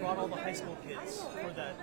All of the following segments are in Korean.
brought all the high school kids for that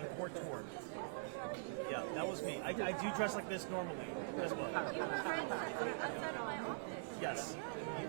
the court tour. Yeah, that was me. I do dress like this normally as well. Outside of my office. Yes.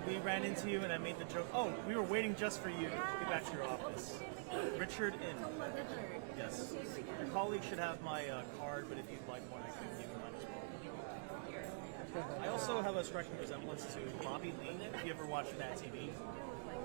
We ran into you and I made the joke. Oh, we were waiting just for you to get back to your office. Richard Inn. Yes. Your colleague should have my card, but if you'd like one, I can give you mine as well. I also have a striking resemblance to Bobby Lee, if you ever watched Mad TV.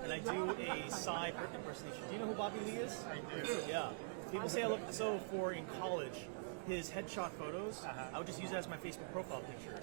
And I do a side impersonation. Do you know who Bobby Lee is? I do. Yeah. People say I look so for in college. His headshot photos, I would just use that as my Facebook profile picture.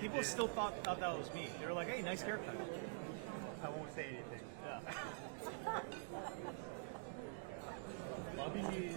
People still thought that was me. They were like, "Hey, nice haircut." I won't say anything. Yeah. 마빈이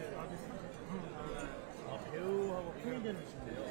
배우하고 코미디언이신데요.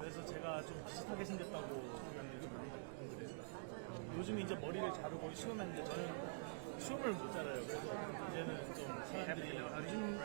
그래서 제가 좀 비슷하게 생겼다고 분들이 요즘 이제 머리를 자르고 수염 했는데 저는 수염을 못 자라요. 그래서 이제는 좀 사람들이 요즘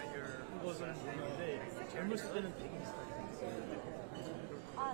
것을 보는데 젊었을 때는 되게 비슷하게 생겼어요.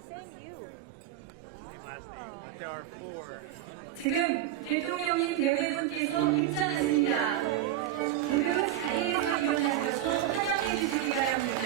Same you. Last name, but there are four. 지금 대통령님 대회분께서 입장하십니다. 모두 자리에서 일어나셔서 환영해 주시기 바랍니다.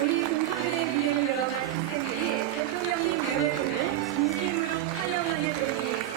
우리 동포들의 미래를 열어간 학생들이 대통령님 대회분을 진심으로 환영하게 위해서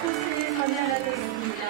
포스를 전달하고 있습니다.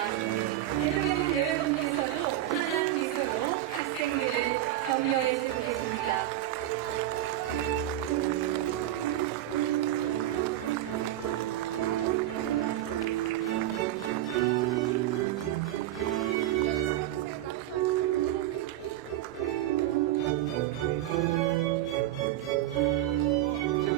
대통령님 대회분께서도 환한 미소로 학생들을 격려해 주고 계십니다.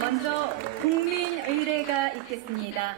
먼저 국민의례가 있겠습니다.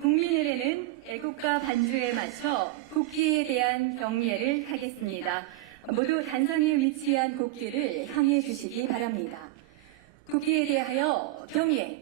국민의례는 애국가 반주에 맞춰 국기에 대한 경례를 하겠습니다. 모두 단상에 위치한 국기를 향해 주시기 바랍니다. 국기에 대하여 경례.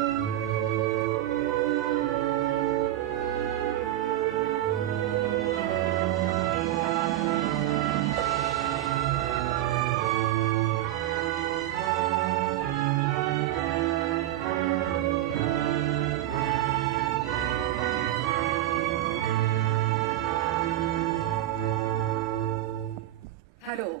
바로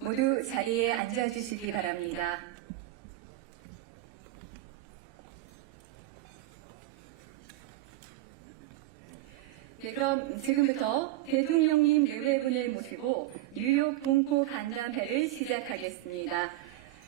모두 자리에 앉아주시기 바랍니다. 네, 그럼 지금부터 대통령님 내외분을 모시고 뉴욕 동포 간담회를 시작하겠습니다.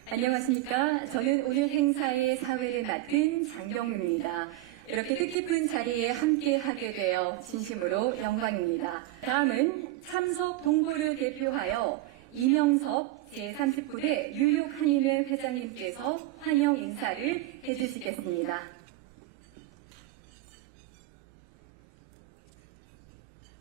안녕하십니까? 저는 오늘 행사의 사회를 맡은 장경유입니다. 이렇게 뜻깊은 자리에 함께 하게 되어 진심으로 영광입니다. 다음은 참석 동포를 대표하여 이명섭 제39대 뉴욕 한인회 회장님께서 환영 인사를 해주시겠습니다.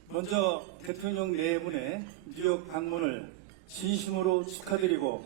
먼저 대통령 내분의 뉴욕 방문을 진심으로 축하드리고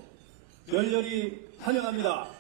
열렬히 환영합니다.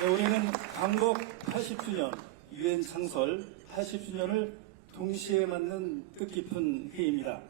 네, 우리는 광복 80주년, 유엔 창설 80주년을 동시에 맞는 뜻깊은 해입니다.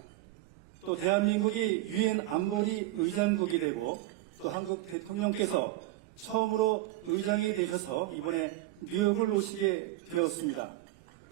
또 대한민국이 유엔 안보리 의장국이 되고 또 한국 대통령께서 처음으로 의장이 되셔서 이번에 뉴욕을 오시게 되었습니다.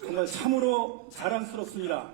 정말 참으로 자랑스럽습니다.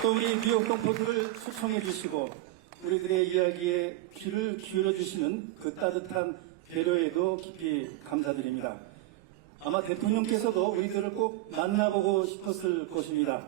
또 우리 뉴욕 동포들을 초청해 주시고 우리들의 이야기에 귀를 기울여 주시는 그 따뜻한 배려에도 깊이 감사드립니다. 아마 대통령께서도 우리들을 꼭 만나보고 싶었을 것입니다.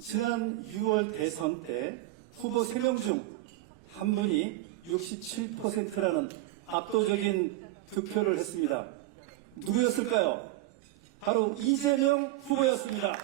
지난 6월 대선 때 후보 3명 중 한 분이 67%라는 압도적인 득표를 했습니다. 누구였을까요? 바로 이재명 후보였습니다.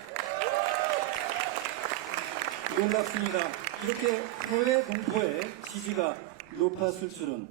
놀랍습니다. 이렇게 해외 공포의 지지가 높았을 줄은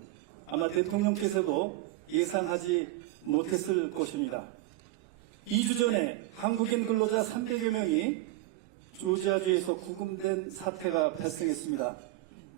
아마 대통령께서도 예상하지 못했을 것입니다. 2주 전에 한국인 근로자 300여 명이 조지아주에서 구금된 사태가 발생했습니다.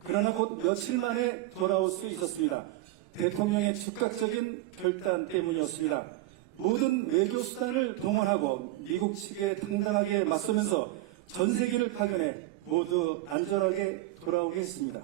그러나 곧 며칠 만에 돌아올 수 있었습니다. 대통령의 즉각적인 결단 때문이었습니다. 모든 외교 수단을 동원하고 미국 측에 당당하게 맞서면서 전 세계를 파견해 모두 안전하게 돌아오게 했습니다.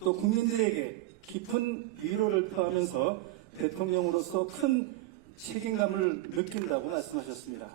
또 국민들에게 깊은 위로를 표하면서 대통령으로서 큰 책임감을 느낀다고 말씀하셨습니다.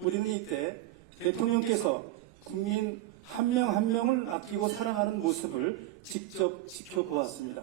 우리는 이때 대통령께서 국민 한 명 한 명을 아끼고 사랑하는 모습을 직접 지켜보았습니다.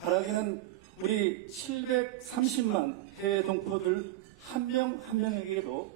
바라기는 우리 730만 해외 동포들 한 명 한 명에게도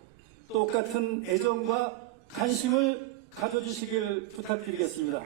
똑같은 애정과 관심을 가져주시길 부탁드리겠습니다.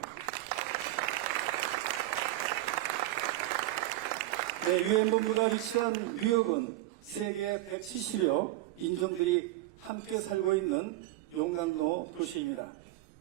네, 유엔 본부가 위치한 뉴욕은 세계 170여 인종들이 함께 살고 있는 용광로 도시입니다.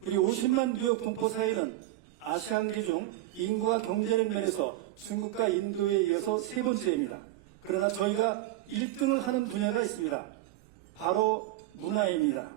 우리 50만 뉴욕 동포 사이는 아시안계 중 인구와 경제력 면에서 중국과 인도에 이어서 세 번째입니다. 그러나 저희가 1등을 하는 분야가 있습니다. 바로 문화입니다.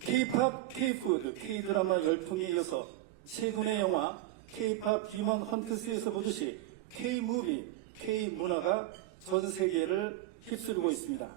K-팝, K-푸드, K-드라마 열풍에 이어서 최근의 영화 K-팝 디먼 헌트스에서 보듯이 K-무비, K-문화가 전 세계를 휩쓸고 있습니다.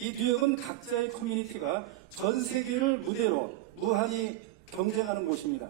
이 뉴욕은 각자의 커뮤니티가 전 세계를 무대로 무한히 경쟁하는 곳입니다.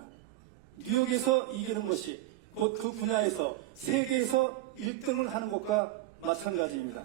뉴욕에서 이기는 것이 곧 그 분야에서 세계에서 1등을 하는 것과 마찬가지입니다.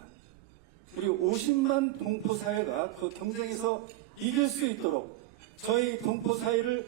우리 50만 동포 사회가 그 경쟁에서 이길 수 있도록 저희 동포 사회를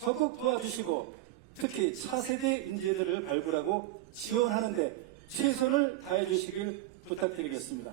적극 도와주시고 특히 차세대 인재들을 발굴하고 지원하는 데 최선을 다해 주시길 부탁드리겠습니다.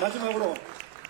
마지막으로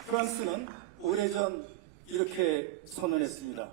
프랑스는 오래전 이렇게 선언했습니다.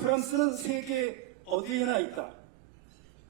프랑스는 세계 어디에나 있다.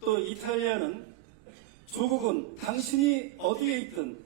또 이탈리아는 조국은 당신이 어디에 있든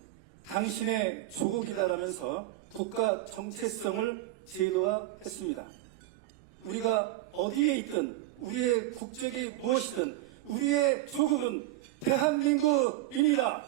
당신의 조국이다라면서 국가 정체성을 제도화했습니다. 우리가 어디에 있든 우리의 국적이 무엇이든 우리의 조국은 대한민국입니다.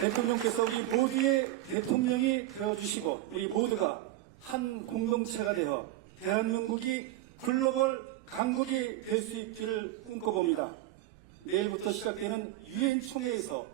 대통령께서 우리 모두의 대통령이 되어주시고 우리 모두가 한 공동체가 되어 대한민국이 글로벌 강국이 될 수 있기를 꿈꿔봅니다. 내일부터 시작되는 유엔 총회에서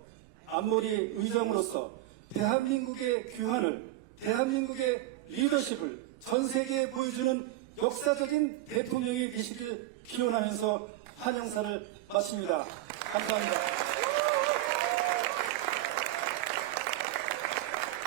안보리 의장으로서 대한민국의 규환을, 대한민국의 리더십을 전 세계에 보여주는 역사적인 대통령이 되시길 기원하면서 환영사를 마칩니다. 감사합니다.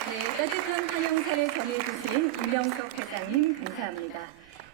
네, 따뜻한 환영사를 전해주신 이명석 회장님 감사합니다.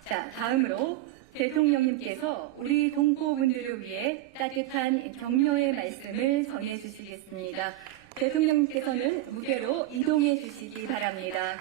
자, 다음으로 대통령님께서 우리 동포분들을 위해 따뜻한 격려의 말씀을 전해주시겠습니다. 대통령님께서는 무대로 이동해 주시기 바랍니다.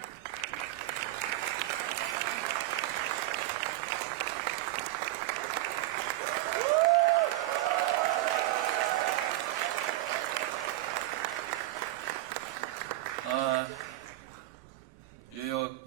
뉴욕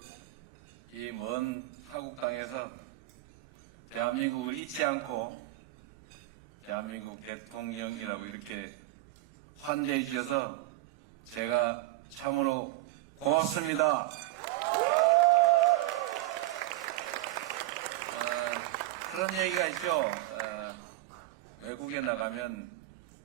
이 먼 타국 땅에서 대한민국을 잊지 않고 대한민국 대통령이라고 이렇게 환대해 주셔서 제가 참으로 고맙습니다. 그런 얘기가 있죠. 외국에 나가면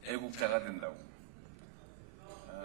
애국자가 된다고.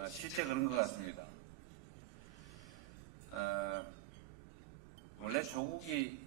실제 그런 것 같습니다. 원래 조국이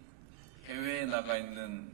해외에 나가 있는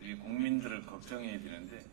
우리 국민들을 걱정해야 되는데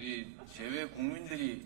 우리 제외 국민들이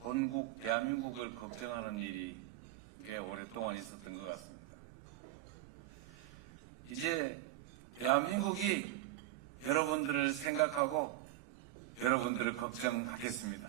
본국 대한민국을 걱정하는 일이 꽤 오랫동안 있었던 것 같습니다. 이제 대한민국이 여러분들을 생각하고 여러분들을 걱정하겠습니다.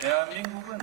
대한민국은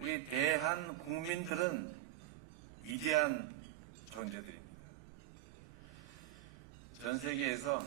우리 대한 국민들은 위대한 존재들입니다. 전 세계에서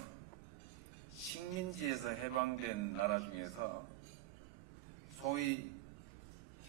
식민지에서 해방된 나라 중에서 소위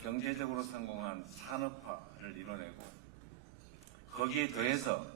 경제적으로 성공한 산업화를 이뤄내고 거기에 더해서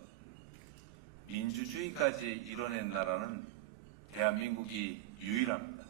민주주의까지 이뤄낸 나라는 대한민국이 유일합니다.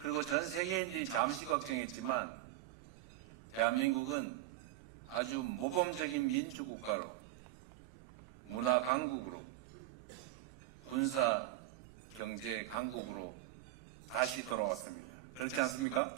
그리고 전 세계인들이 잠시 걱정했지만 대한민국은 아주 모범적인 민주국가로 문화 강국으로 군사 경제 강국으로 다시 돌아왔습니다. 그렇지 않습니까?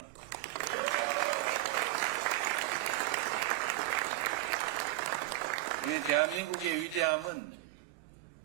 우리 대한민국의 위대함은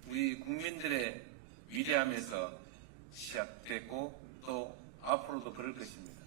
우리 국민들의 위대함에서 시작됐고 또 앞으로도 그럴 것입니다.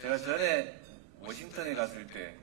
제가 전에 워싱턴에 갔을 때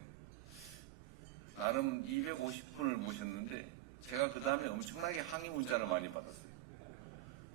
나름 250분을 모셨는데 제가 그 다음에 엄청나게 항의 문자를 많이 받았어요.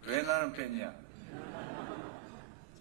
왜 나는 뺐냐?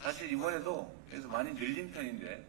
사실 이번에도 그래서 많이 늘린 편인데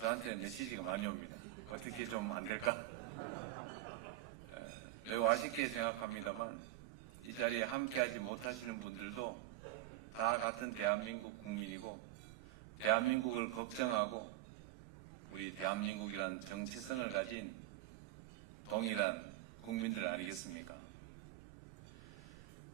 저한테 메시지가 많이 옵니다. 어떻게 좀 안 될까? 매우 아쉽게 생각합니다만 이 자리에 함께하지 못하시는 분들도 다 같은 대한민국 국민이고 대한민국을 걱정하고 우리 대한민국이란 정체성을 가진 동일한 국민들 아니겠습니까?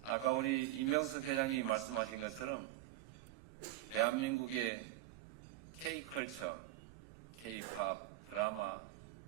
아까 우리 이명석 회장님이 말씀하신 것처럼 대한민국의 K컬처, K팝, 드라마,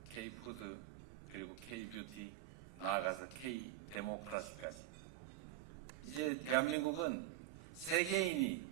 K푸드, 그리고 K뷰티, 나아가서 K데모크라시까지 이제 대한민국은 세계인이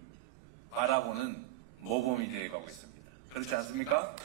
바라보는 모범이 되어가고 있습니다. 그렇지 않습니까?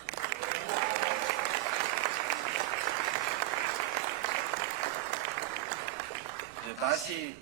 이제 다시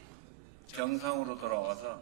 정상으로 돌아와서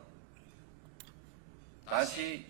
다시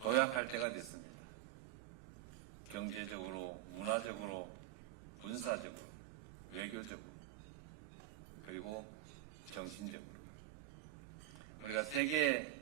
도약할 때가 됐습니다. 경제적으로, 문화적으로, 군사적으로, 외교적으로, 그리고 정신적으로. 우리가 세계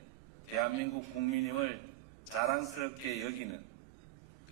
대한민국 국민임을 자랑스럽게 여기는,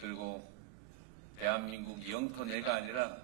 그리고 대한민국 영토 내가 아니라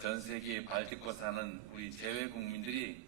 전 세계에 발딛고 사는 우리 제외 국민들이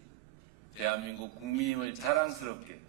대한민국 국민임을 자랑스럽게,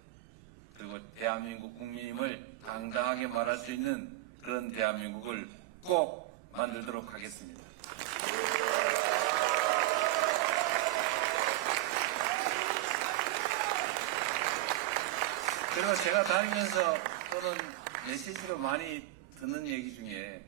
그리고 대한민국 국민임을 당당하게 말할 수 있는 그런 대한민국을 꼭 만들도록 하겠습니다. 그리고 제가 다니면서 또는 메시지로 많이 듣는 얘기 중에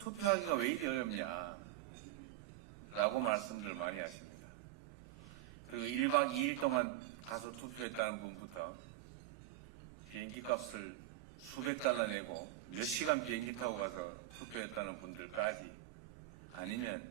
투표하기가 왜 이리 어렵냐 라고 말씀들 많이 하십니다. 그리고 1박 2일 동안 가서 투표했다는 분부터 비행기 값을 수백 달러 내고 몇 시간 비행기 타고 가서 투표했다는 분들까지, 아니면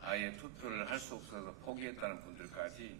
아예 투표를 할 수 없어서 포기했다는 분들까지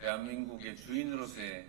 대한민국의 주인으로서의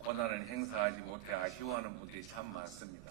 권한을 행사하지 못해 아쉬워하는 분들이 참 많습니다.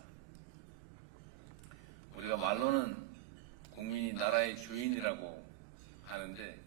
우리가 말로는 국민이 나라의 주인이라고 하는데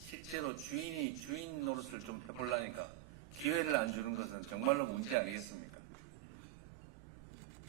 실제로 주인 노릇을 좀 해보려니까 기회를 안 주는 것은 정말로 문제 아니겠습니까?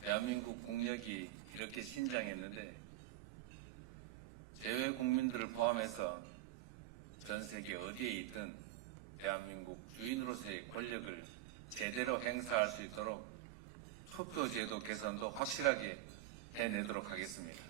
대한민국 국력이 이렇게 신장했는데 제외 국민들을 포함해서 전 세계 어디에 있든 대한민국 주인으로서의 권력을 제대로 행사할 수 있도록 투표제도 개선도 확실하게 해내도록 하겠습니다.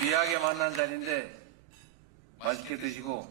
귀하게 만난 자리인데 맛있게 드시고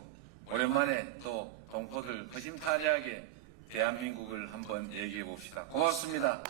오랜만에 또 동포들 허심탄회하게 대한민국을 한번 얘기해 봅시다. 고맙습니다.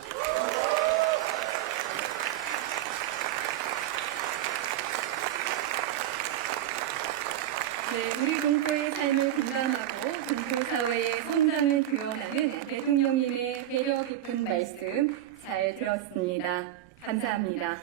네, 우리 동포의 삶을 공감하고 동포 사회의 성장을 기원하는 대통령님의 배려 깊은 말씀 잘 들었습니다. 감사합니다.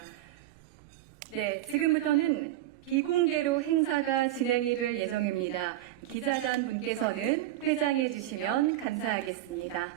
네, 지금부터는 비공개로 행사가 진행될 예정입니다. 기자단 분께서는 퇴장해 주시면 감사하겠습니다.